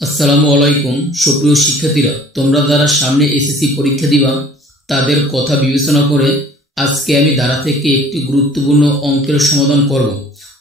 আসসালামু আলাইকুম সুপ্রিয় শিক্ষার্থীরা, তোমরা যারা সামনে এসএসসি পরীক্ষা দিবা তাদের কথা বিবেচনা করে আজকে আমি ধারা থেকে একটি গুরুত্বপূর্ণ অঙ্কের সমাধান করব।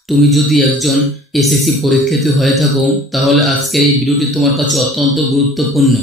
তুমি যদি একজন এসএসসি পরীক্ষার্থী হয়ে থাকো তাহলে আজকের এই ভিডিওটি তোমার কাছে অত্যন্ত গুরুত্বপূর্ণ।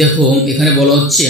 দেখো, এখানে বলা হচ্ছে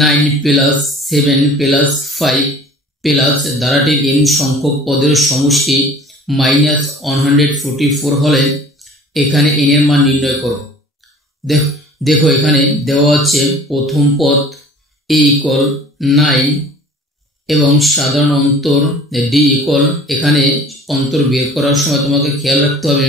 9 + 7 + 5 প্লাস ধারাটির n সংখ্যক পদের সমষ্টি -144 হলে এখানে n এর মান নির্ণয় করো। দেখো এখানে দেওয়া আছে প্রথম পদ a = 9 এবং সাধারণ অন্তর d = এখানে অন্তর বের করার সময় তোমাকে খেয়াল রাখতে হবে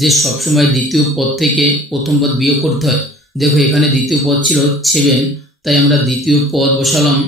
যে সবসময় দ্বিতীয় পদ থেকে প্রথম পদ বিয়োগ করতে হয়। দেখো এখানে দ্বিতীয় পদ ছিল 7, তাই আমরা দ্বিতীয় পদ বসালাম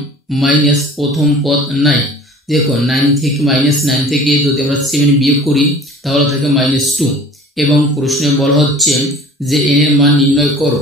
মাইনাস প্রথম পদ 9। দেখো 9 থেকে যদি আমরা 7 বিয়োগ করি তাহলে থাকে -2 এবং প্রশ্নে বলা হচ্ছে যে n এর মান নির্ণয় করো।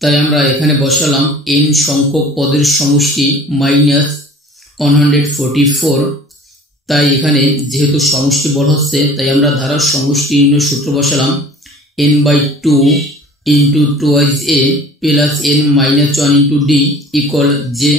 তাই আমরা এখানে বসালাম n সংখ্যক পদের সমষ্টি -144। তাই এখানে যেহেতু সমষ্টি বলা হচ্ছে তাই আমরা ধারার সমষ্টি নির্ণয় সূত্র বসালাম n/2 × 2a plus n - 1 × d equal যে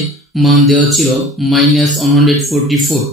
মান দেওয়া ছিল -144।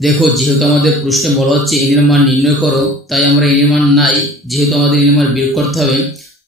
দেখো যেহেতু আমাদের প্রশ্নে বলা হচ্ছে n এর মান নির্ণয় করো, তাই আমরা n এর মান নাই, যেহেতু আমাদের n এর মান বের করতে হবে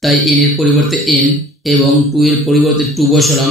তাই n এর পরিবর্তে n এবং 2 এর পরিবর্তে 2 বসালাম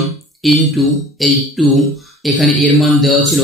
ইনটু এই 2। এখানে এর মান দেওয়া ছিল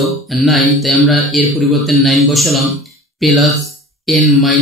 9, তাই আমরা এর পরিবর্তে 9 বসালাম প্লাস n - 1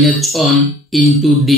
× d।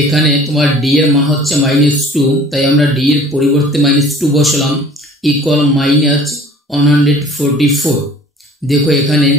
এখানে তোমার d এর মান হচ্ছে -2, তাই আমরা d এর পরিবর্তে -2 বসালাম ইকুয়াল -144। দেখো এখানে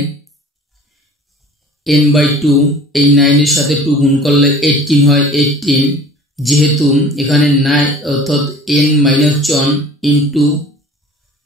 n/2 এই 9 এর সাথে 2 গুণ করলে 18 হয়, 18 যেহেতু এখানে 9 অর্থাৎ n - 1 ×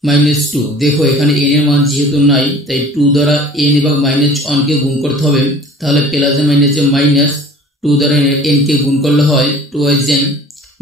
-2। দেখো এখানে n এর মান যেহেতু নাই তাই 2 দ্বারা n এবং -1 কে গুণ করতে হবে, তাহলে প্লাসে মাইনাসে মাইনাস, 2 দ্বারা n কে গুণ করলে হয় 2 n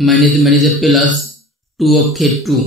মাইনাসে প্লাস 2 অক্ষে 2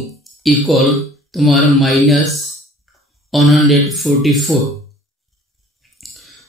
ইকুয়াল তোমার -144।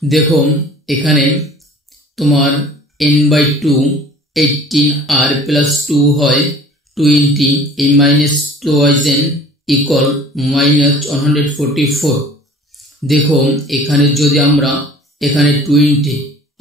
দেখো এখানে তোমার n/2 18 আর প্লাস 2 হয় 20, এই -2n ইকুয়াল -144। দেখো এখানে যদি আমরা এখানে 20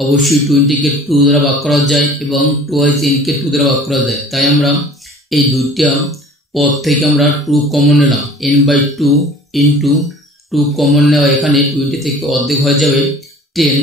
অবশ্যই 20 কে 2 দ্বারা ভাগ করা যায় এবং 2n কে 2 দ্বারা ভাগ করা যায়, তাই আমরা এই দুইটা পদ থেকে আমরা 2 কমন নিলাম। n/2 × 2 কমন নেওয়া, এখানে 20 থেকে অর্ধেক হয়ে যাবে 10,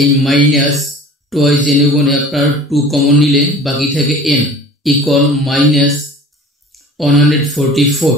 এই -2n গুণে আপনার 2 কমন নিলে বাকি থাকে n ইকুয়াল -144।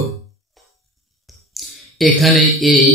এখানে এই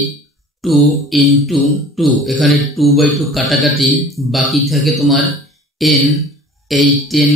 2 × 2 এখানে 2/2 কাটাকাটি, বাকি থাকে তোমার n, এই 10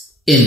- n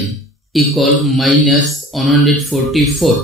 ইকুয়াল -144।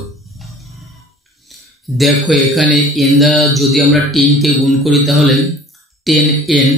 দেখো এখানে n দ্বারা যদি আমরা 10 কে গুণ করি তাহলে 10n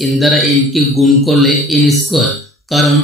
- n দ্বারা n কে গুণ করলে n², কারণ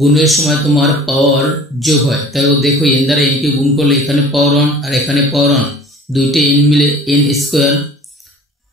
গুণের সময় তোমার পাওয়ার যোগ হয়। তাই দেখো n দ্বারা n কে গুণ করলে এখানে পাওয়ার 1 আর এখানে পাওয়ার 1, দুইটা n মিলে n²।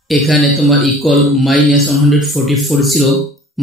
এখানে তোমার ইকুয়াল -144 ছিল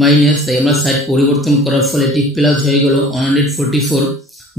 মাইনাস, তাই আমরা সাইড পরিবর্তন করার ফলে এটি প্লাস হয়ে গেল 144।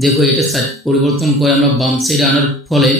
দেখো এটা সাইড পরিবর্তন করে আমরা বাম সাইডে আনার ফলে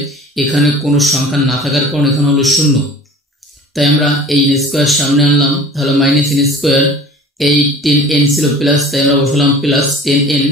এখানে কোনো সংখ্যা না থাকার কারণে এখানে হলো 0, তাই আমরা এই n² সামনে আনলাম, তাহলে -n²। এই 10n ছিল প্লাস, তাই আমরা বসালাম প্লাস 10n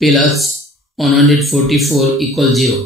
প্লাস 144 ইকুয়াল 0।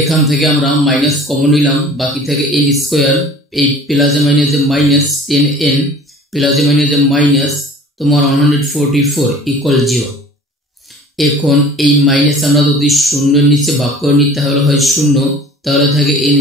এখান থেকে আমরা মাইনাস কমন নিলাম, বাকি থাকে n², এই প্লাসে মাইনাসে মাইনাস 10n প্লাসে মাইনাসে মাইনাস তোমার 144 ইকুয়াল 0। এখন এই মাইনাস আমরা যদি শূন্যের নিচে ভাগ করে নিই তাহলে হয় 0, তাহলে থাকে n²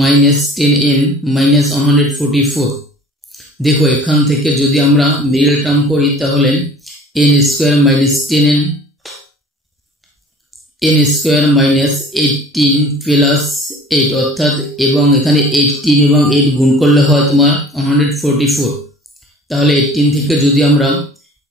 মাইনাস 10n মাইনাস 144। দেখো এখান থেকে যদি আমরা মিডল টার্ম করি তাহলে n² minus 10n n² minus 18 plus 8 অর্থাৎ, এবং এখানে 18 এবং 8 গুণ করলে হয় তোমার 144। তাহলে 18 থেকে যদি আমরা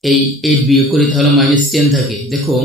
এই 8 বিয়োগ করি তাহলে -10 থাকে। দেখো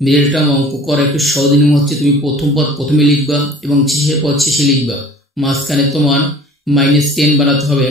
মিডল টার্ম অঙ্ক করা একটু সহজ নিয়ম হচ্ছে তুমি প্রথম পদ প্রথমে লিখবা এবং শেষের পদ শেষে লিখবা, মাঝখানে তোমার -10 বানাতে হবে।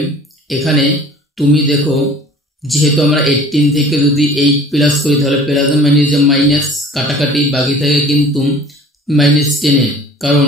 এখানে তুমি দেখো যেহেতু আমরা 18 থেকে যদি 8 প্লাস করি তাহলে প্লাস মাইনাস যে মাইনাস কাটাকাটি বাকি থাকে কিন্তু -10 কারণ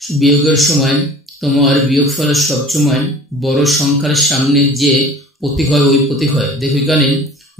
বিয়োগের সময় তোমার বিয়োগফলের সবসময় বড় সংখ্যার সামনে যে প্রতীক হয় ওই প্রতীক হয়। দেখো এখানে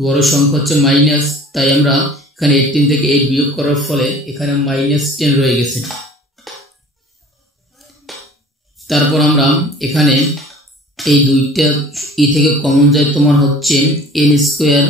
বড় সংখ্যা হচ্ছে মাইনাস, তাই আমরা এখানে 18 থেকে 8 বিয়োগ করার ফলে এখানে -10 রয়ে গেছে। তারপর আমরা এখানে এই দুইটা থেকে কমন যায় তোমার হচ্ছে n স্কোয়ার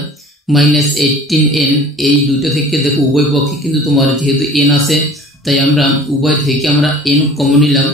মাইনাস 18n। এই দুইটা থেকে দেখো উভয় পক্ষে কিন্তু তোমার যেহেতু n আছে তাই আমরা উভয় থেকে আমরা n কমন নিলাম।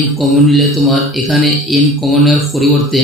n কমন নিলে তোমার এখানে n কমন নেওয়ার পরিবর্তে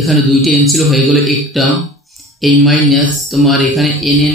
এখানে দুইটা n ছিল হয়ে গেল একটা, এই মাইনাস তোমার এখানে n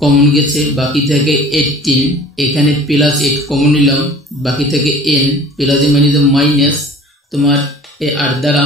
কমন গেছে বাকি থেকে 18, এখানে প্লাস 8 কমন নিলাম বাকি থেকে n প্লাস মাইনাস তোমার এই 8 দ্বারা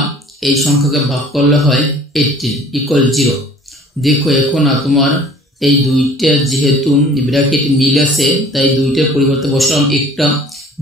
এই সংখ্যাকে ভাগ করলে হয় 18 ইকুয়াল 0। দেখো এখন তোমার এই দুইটা যেহেতু ব্র্যাকেট মিল আছে তাই দুইটার পরিবর্তে বসালাম একটা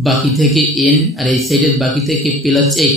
বাকি থেকে n আর এই সাইডের বাকি থেকে প্লাস 8,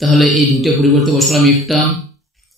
তাহলে এই দুইটার পরিবর্তে বসালাম একটা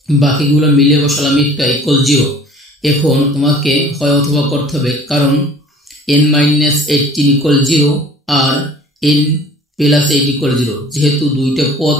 বাকিগুলো মিলে বসালাম একটা ইকুয়াল 0। এখন তোমাকে হয় অথবা করতে হবে কারণ n-18 ইকুয়াল 0 আর n প্লাস 8 ইকুয়াল 0। যেহেতু দুইটা পদ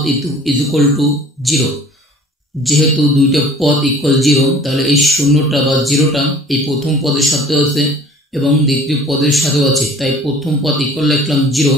ইজ ইকুয়াল টু 0, যেহেতু দুইটা পদ ইকুয়াল 0 তাহলে এই শূন্যটা বা 0টা এই প্রথম পদের সাথে আছে এবং দ্বিতীয় পদের সাথেও আছে, তাই প্রথম পদ ইকুয়াল লিখলাম 0।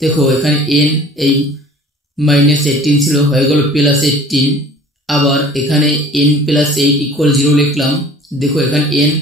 দেখো এখানে n এই -18 ছিল হয়ে গেল প্লাস 18, আবার এখানে n প্লাস 8 ইকুয়াল 0 লিখলাম। দেখো এখানে n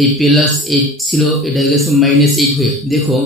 এই প্লাস 8 ছিল এটা হয়ে গেছে -8 হয়ে। দেখো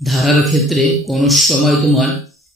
ধারার ক্ষেত্রে কোনো সময় তোমার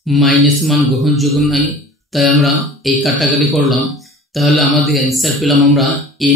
মাইনাস মান গ্রহণযোগ্য নাই, তাই আমরা এই কাটাকাটি করলাম। তাহলে আমাদের অ্যান্সার পেলাম আমরা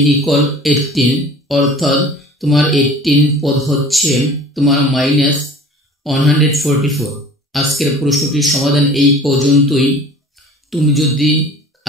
n ইকুয়াল 18, অর্থাৎ তোমার 18 পদ হচ্ছে তোমার -144। আজকের প্রশ্নটির সমাধান এই পর্যন্তই। তুমি যদি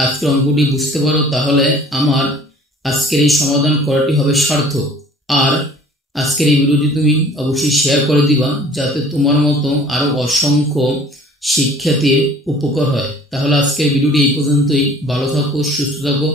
আজকের অঙ্কটি বুঝতে পারো তাহলে আমার আজকের এই সমাধান করাটি হবে সার্থক। আর আজকের এই ভিডিওটি তুমি অবশ্যই শেয়ার করে দিবা যাতে তোমার মতো আরো অসংখ্য শিক্ষার্থীর উপকার হয়। তাহলে আজকের ভিডিওটি এই পর্যন্তই। ভালো থাকো, সুস্থ থাকো,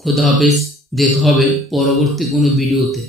খোদা হাফেজ। দেখা হবে পরবর্তী কোনো ভিডিওতে।